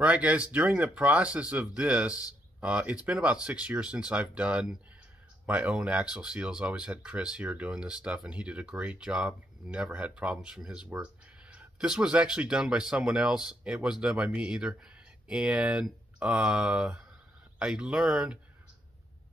All right, guys, during the process of this, it's been about 6 years since I've done my own axle seals. I always had Chris here doing this stuff, and he did a great job. Never had problems from his work. This was actually done by someone else. It wasn't done by me either. And I learned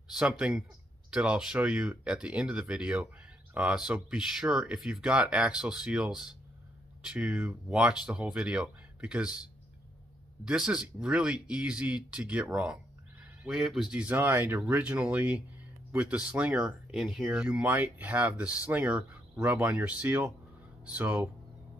something that I'll show you at the end of the video. So be sure, if you've got axle seals, to watch the whole video, because this is really easy to get wrong. The way it was designed originally with the slinger in here, you might have the slinger rub on your seal. So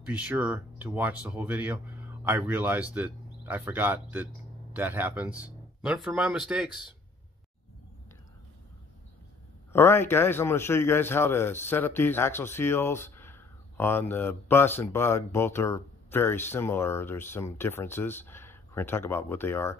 be sure to watch the whole video. I realized that I forgot that that happens. Learn from my mistakes. All right, guys, I'm going to show you guys how to set up these axle seals on the bus and bug. Both are very similar. There's some differences. We're going to talk about what they are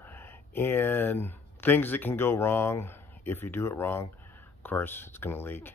and things that can go wrong. If you do it wrong, of course, it's going to leak.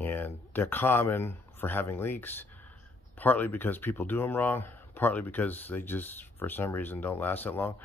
And they're common for having leaks, partly because people do them wrong, partly because they just, for some reason, don't last that long.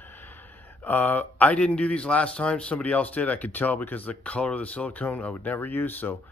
I didn't do these last time. Somebody else did. I could tell because the color of the silicone I would never use. So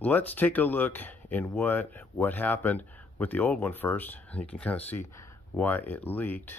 let's take a look in what happened with the old one first. And you can kind of see why it leaked.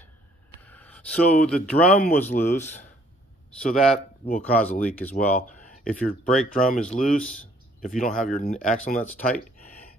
So the drum was loose, so that will cause a leak as well. If your brake drum is loose, if you don't have your axle nuts tight,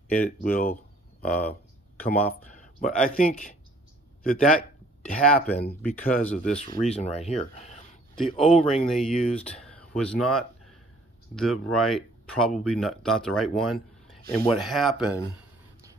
it will come off. But I think that happened because of this reason right here. The O-ring they used was not the right, probably not the right one. And what happened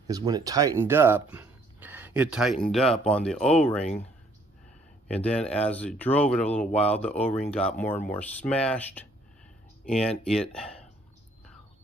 is when it tightened up on the O-ring, and then as it drove it a little while, the O-ring got more and more smashed, and it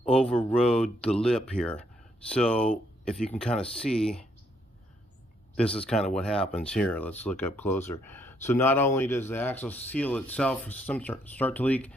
overrode the lip here. So if you can kind of see, this is kind of what happens here. Let's look up closer. So not only does the axle seal itself start to leak,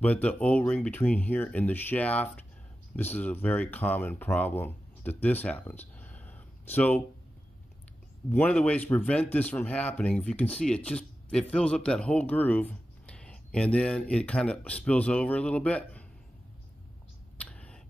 but the O-ring between here and the shaft, this is a very common problem that this happens. So one of the ways to prevent this from happening, if you can see it fills up that whole groove, and then it kind of spills over a little bit.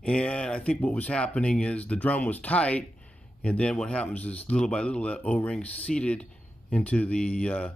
And I think what was happening is the drum was tight, and then what happens is little by little that O-ring seated into the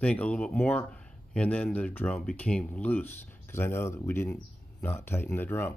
thing a little bit more, and then the drum became loose, because I know that we didn't not tighten the drum.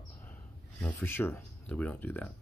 I know for sure that we don't do that.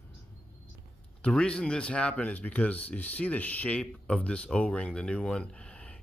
The reason this happened is because you see the shape of this O-ring, the new one.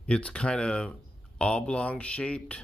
It's kind of oblong shaped.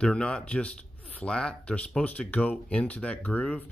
They're not just flat. They're supposed to go into that groove,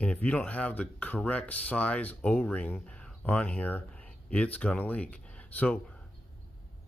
and if you don't have the correct size O-ring on here, it's gonna leak. So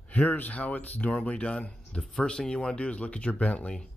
here's how it's normally done. The first thing you want to do is look at your Bentley.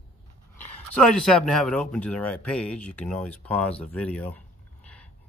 So I just happen to have it open to the right page. You can always pause the video,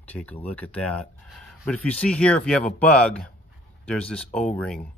take a look at that. But if you see here, if you have a bug, there's this O-ring.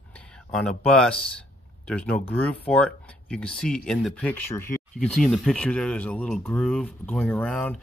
On a bus, there's no groove for it. You can see in the picture here, you can see in the picture there's a little groove going around.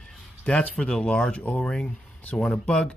That's for the large O-ring. So on a bug,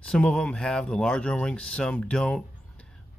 some of them have the large O-ring, some don't.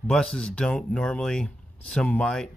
Buses don't normally, some might.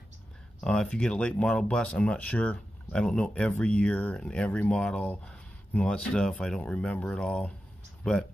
If you get a late model bus, I'm not sure. I don't know every year and every model and all that stuff. I don't remember it all. But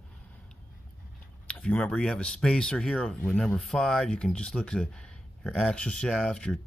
if you remember, you have a spacer here with number 5. You can just look at your axle shaft, your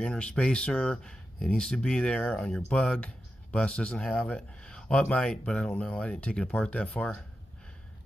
inner spacer. It needs to be there on your bug. Bus doesn't have it. Oh, it might, but I don't know. I didn't take it apart that far.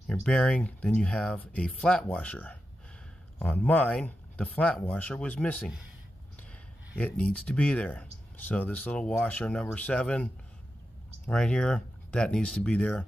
Your bearing, then you have a flat washer. On mine, the flat washer was missing. It needs to be there. So this little washer number 7 right here, that needs to be there.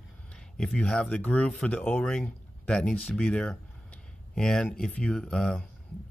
If you have the groove for the O-ring, that needs to be there. And if you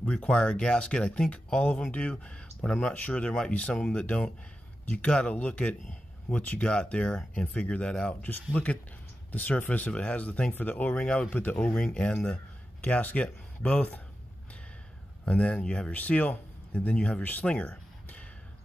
require a gasket, I think all of them do, but I'm not sure. There might be some of them that don't. You got to look at what you got there and figure that out. Just look at the surface. If it has the thing for the O-ring, I would put the O-ring and the gasket both. And then you have your seal, and then you have your slinger.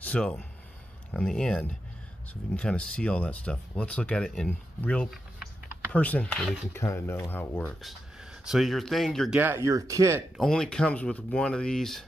So on the end, so we can kind of see all that stuff. Let's look at it in real person so we can kind of know how it works. So your kit only comes with one of these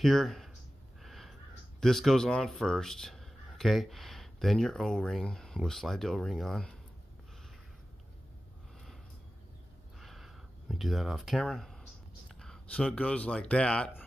here this goes on first, okay? Then your O-ring. We'll slide the O-ring on. Let me do that off camera. So it goes like that.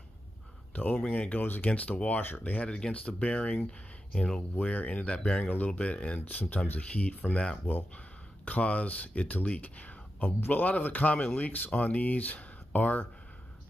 The O-ring, it goes against the washer. They had it against the bearing, and it'll wear into that bearing a little bit, and sometimes the heat from that will cause it to leak. A lot of the common leaks on these are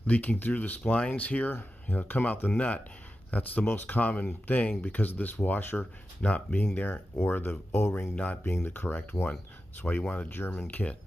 leaking through the splines here. Come out the nut. That's the most common thing because of this washer not being there or the O-ring not being the correct one. That's why you want a German kit.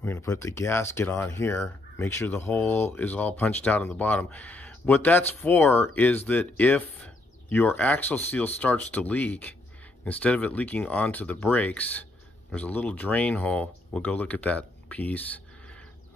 We're going to put the gasket on here. Make sure the hole is all punched out on the bottom. What that's for is that if your axle seal starts to leak, instead of it leaking onto the brakes, there's a little drain hole. We'll go look at that piece.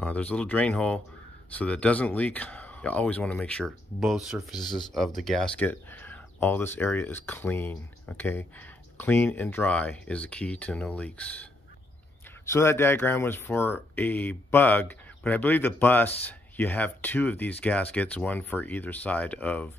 There's a little drain hole so that it doesn't leak. You always want to make sure both surfaces of the gasket, all this area is clean, okay? Clean and dry is the key to no leaks. So that diagram was for a bug, but I believe the bus, you have two of these gaskets, one for either side of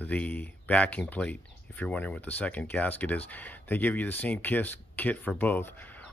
the backing plate. If you're wondering what the second gasket is, they give you the same kit for both.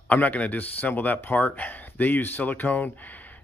I'm not going to disassemble that part. They use silicone.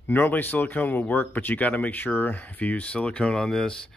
Normally silicone will work, but you got to make sure if you use silicone on this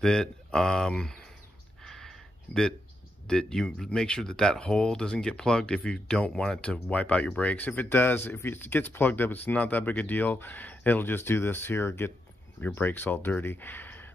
that that you make sure that that hole doesn't get plugged if you don't want it to wipe out your brakes. If it does, if it gets plugged up, it's not that big a deal. It'll just do this here, get your brakes all dirty,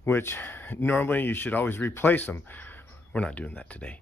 which normally you should always replace them. We're not doing that today.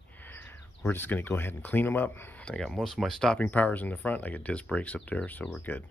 We're just going to go ahead and clean them up. I got most of my stopping powers in the front. I got disc brakes up there, so we're good.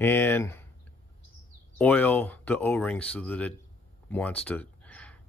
And oil the O-ring so that it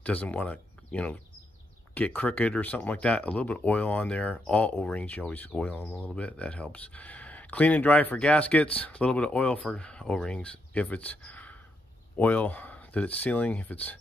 doesn't want to, get crooked or something like that. A little bit of oil on there. All O-rings, you always oil them a little bit. That helps. Clean and dry for gaskets. A little bit of oil for O-rings. If it's oil that it's sealing, if it's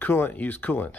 coolant, use coolant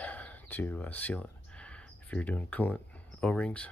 to seal it. If you're doing coolant O-rings,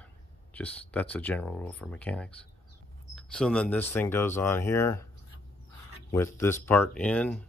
that's a general rule for mechanics. So then this thing goes on here with this part in.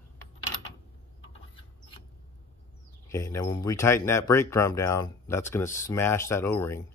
Okay, now when we tighten that brake drum down, that's going to smash that O-ring.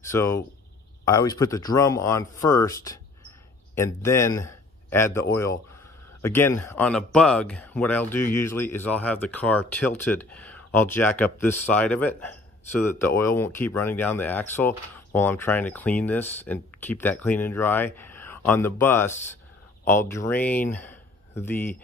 So I always put the drum on first and then add the oil. Again, on a bug, what I'll do usually is I'll have the car tilted. I'll jack up this side of it so that the oil won't keep running down the axle while I'm trying to clean this and keep that clean and dry. On the bus, I'll drain the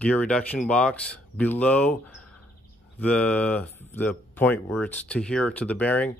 gear reduction box below the point where it's to here to the bearing,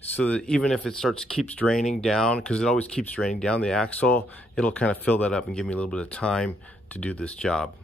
so that even if it keeps draining down, because it always keeps draining down the axle, it'll kind of fill that up and give me a little bit of time to do this job.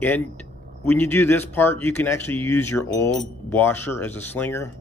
And when you do this part, you can actually use your old washer as a slinger.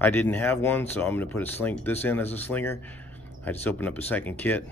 I didn't have one, so I'm going to put this in as a slinger. I just opened up a second kit.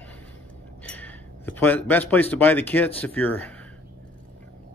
The best place to buy the kits,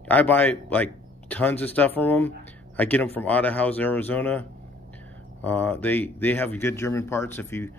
I buy like tons of stuff from them. I get them from Autohaus, Arizona. They have good German parts if you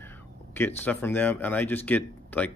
get stuff from them, and I just get like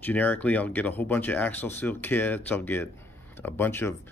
generically, I'll get a whole bunch of axle seal kits. I'll get a bunch of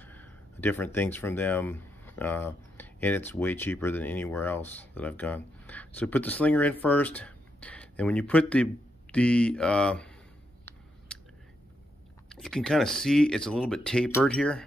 different things from them, and it's way cheaper than anywhere else that I've gone. So put the slinger in first, and when you put you can kind of see it's a little bit tapered here.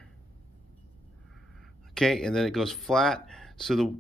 Okay, and then it goes flat. So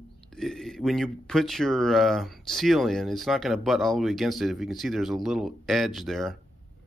when you put your seal in, it's not going to butt all the way against it. If you can see, there's a little edge there.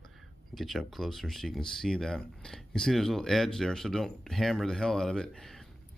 I'll get you up closer so you can see that. You can see there's a little edge there, so don't hammer the hell out of it.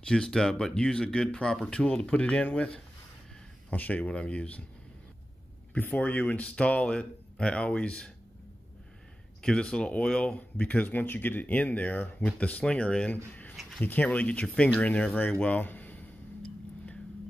Just, but use a good proper tool to put it in with. I'll show you what I'm using. Before you install it, I always give this a little oil, because once you get it in there with the slinger in, you can't really get your finger in there very well.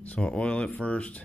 So oil it first,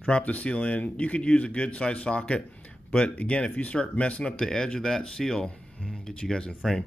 drop the seal in. You could use a good size socket, but again, if you start messing up the edge of that seal, get you guys in frame.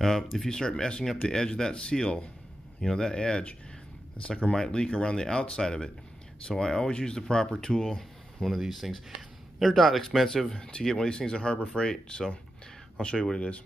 If you start messing up the edge of that seal, that edge, the sucker might leak around the outside of it. So I always use the proper tool, one of these things. They're not expensive to get one of these things at Harbor Freight, so I'll show you what it is.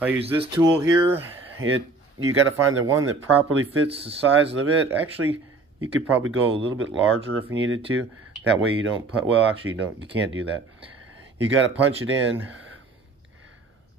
I use this tool here. It you got to find the one that properly fits the size of it. Actually, you could probably go a little bit larger if you needed to. That way you don't put, well, actually, you can't do that. You got to punch it in a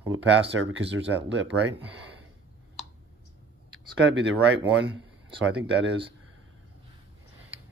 little bit past there because there's that lip, right? It's got to be the right one. So I think that is.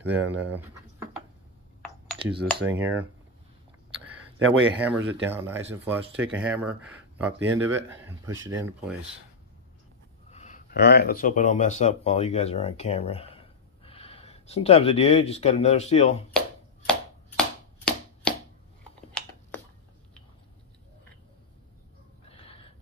Then choose this thing here. That way it hammers it down nice and flush. Take a hammer, knock the end of it, and push it into place. All right, let's hope I don't mess up while you guys are on camera. Sometimes I do, just got another seal.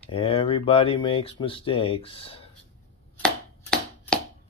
Everybody makes mistakes. I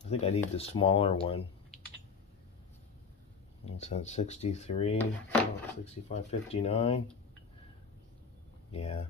think I need the smaller one. It's on 63, 65, 59. Yeah.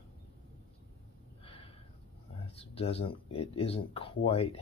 It isn't quite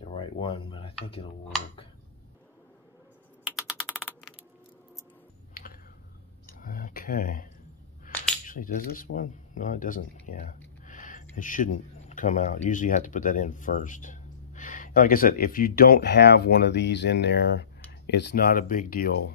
the right one, but I think it'll work. Okay. Actually, does this one? No, it doesn't. Yeah. It shouldn't come out. Usually you have to put that in first. Like I said, if you don't have one of these in there, it's not a big deal.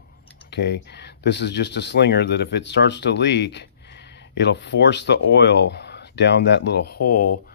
Okay. This is just a slinger that if it starts to leak, it'll force the oil down that little hole.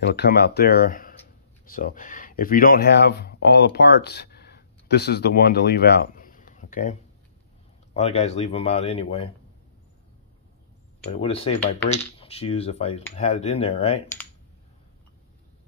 It'll come out there. So if you don't have all the parts, this is the one to leave out. Okay. A lot of guys leave them out anyway. But it would have saved my brake shoes if I had it in there, right?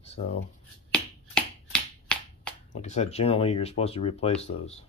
So, like I said, generally you're supposed to replace those.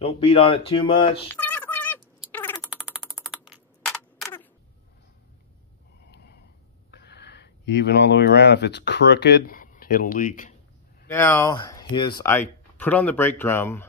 Don't beat on it too much. Even all the way around, if it's crooked, it'll leak. Now is I put on the brake drum,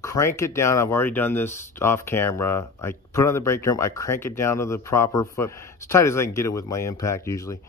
crank it down. I've already done this off camera. I put on the brake drum, I crank it down to the proper foot, as tight as I can get it with my impact usually.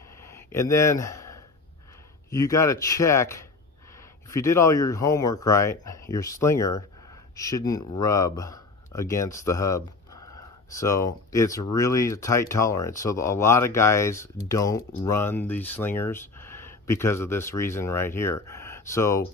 And then you got to check, if you did all your homework right, your slinger shouldn't rub against the hub. So it's really a tight tolerance. So a lot of guys don't run these slingers because of this reason right here. So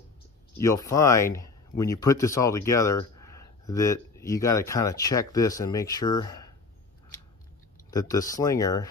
you'll find when you put this all together that you got to kind of check this and make sure that the slinger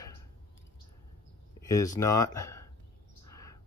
is not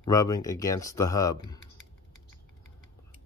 rubbing against the hub.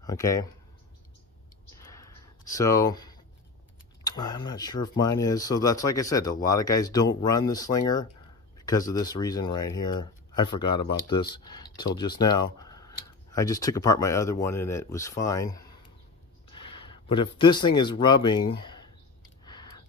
Okay. So I'm not sure if mine is. So that's, like I said, a lot of guys don't run the slinger because of this reason right here. I forgot about this till just now. I just took apart my other one and it was fine. But if this thing is rubbing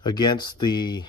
against the,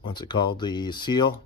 what's it called? The seal,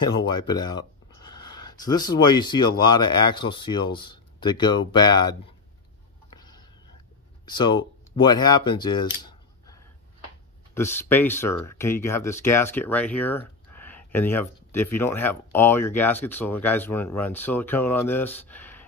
it'll wipe it out. So this is why you see a lot of axle seals that go bad. So what happens is the spacer, okay, you have this gasket right here, and you have, if you don't have all your gaskets, so the guys run silicone on this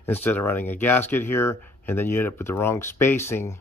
instead of running a gasket here, and then you end up with the wrong spacing.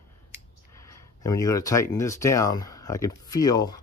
And when you go to tighten this down, I can feel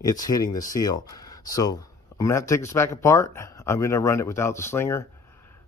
it's hitting the seal. So I'm gonna have to take this back apart. I'm gonna run it without the slinger,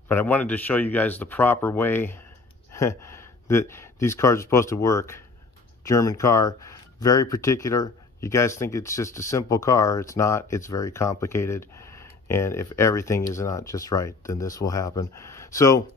but I wanted to show you guys the proper way that these cars are supposed to work. German car, very particular. You guys think it's just a simple car. It's not. It's very complicated. And if everything is not just right, then this will happen. So,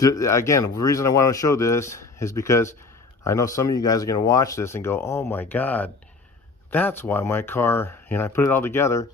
again, the reason I want to show this is because I know some of you guys are going to watch this and go, oh my God, that's why my car, and I put it all together,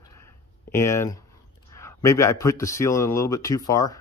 and maybe I put the seal in a little bit too far.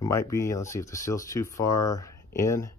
It might be, let's see if the seal's too far in.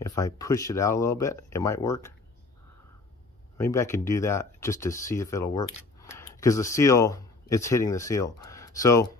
If I push it out a little bit, it might work. Maybe I can do that just to see if it'll work. Because the seal, it's hitting the seal. So,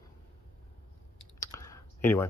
anyway,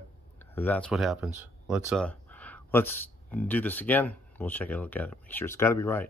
that's what happens. Let's do this again. We'll check a look at it. Make sure it's got to be right.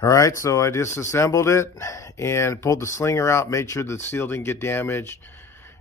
All right, so I disassembled it and pulled the slinger out, made sure the seal didn't get damaged.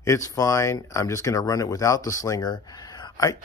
It's fine. I'm just going to run it without the slinger. I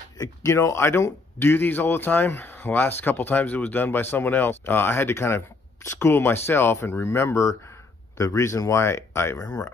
don't do these all the time. The last couple times it was done by someone else. I had to kind of school myself and remember the reason why. I remember,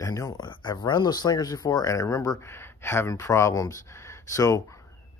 I know I've run those slingers before, and I remember having problems. So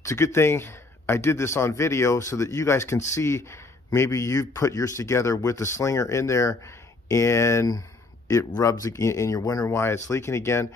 it's a good thing I did this on video so that you guys can see. Maybe you put yours together with the slinger in there and it rubs again and you're wondering why it's leaking again.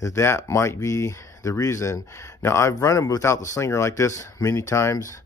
That might be the reason. Now, I've run them without the slinger like this many times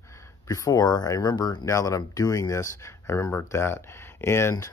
before. I remember, now that I'm doing this, I remember that. And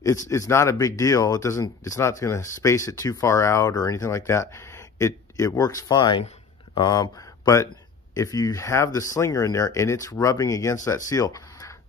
it's not a big deal. It's not going to space it too far out or anything like that. It works fine. But if you have the slinger in there and it's rubbing against that seal,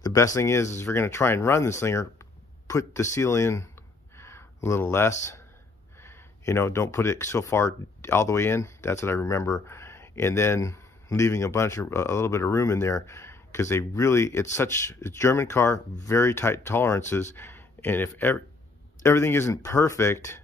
the best thing is if you're going to try and run the slinger, put the seal in a little less. You know, don't put it so far all the way in. That's what I remember. And then leaving a little bit of room in there, because it's German car, very tight tolerances. And if everything isn't perfect,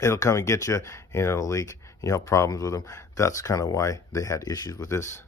it'll come and get you and it'll leak. You have problems with them. That's kind of why they had issues with this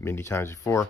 many times before.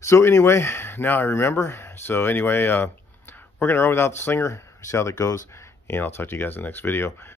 So anyway, now I remember. So anyway, we're going to run without the slinger, see how that goes. And I'll talk to you guys in the next video.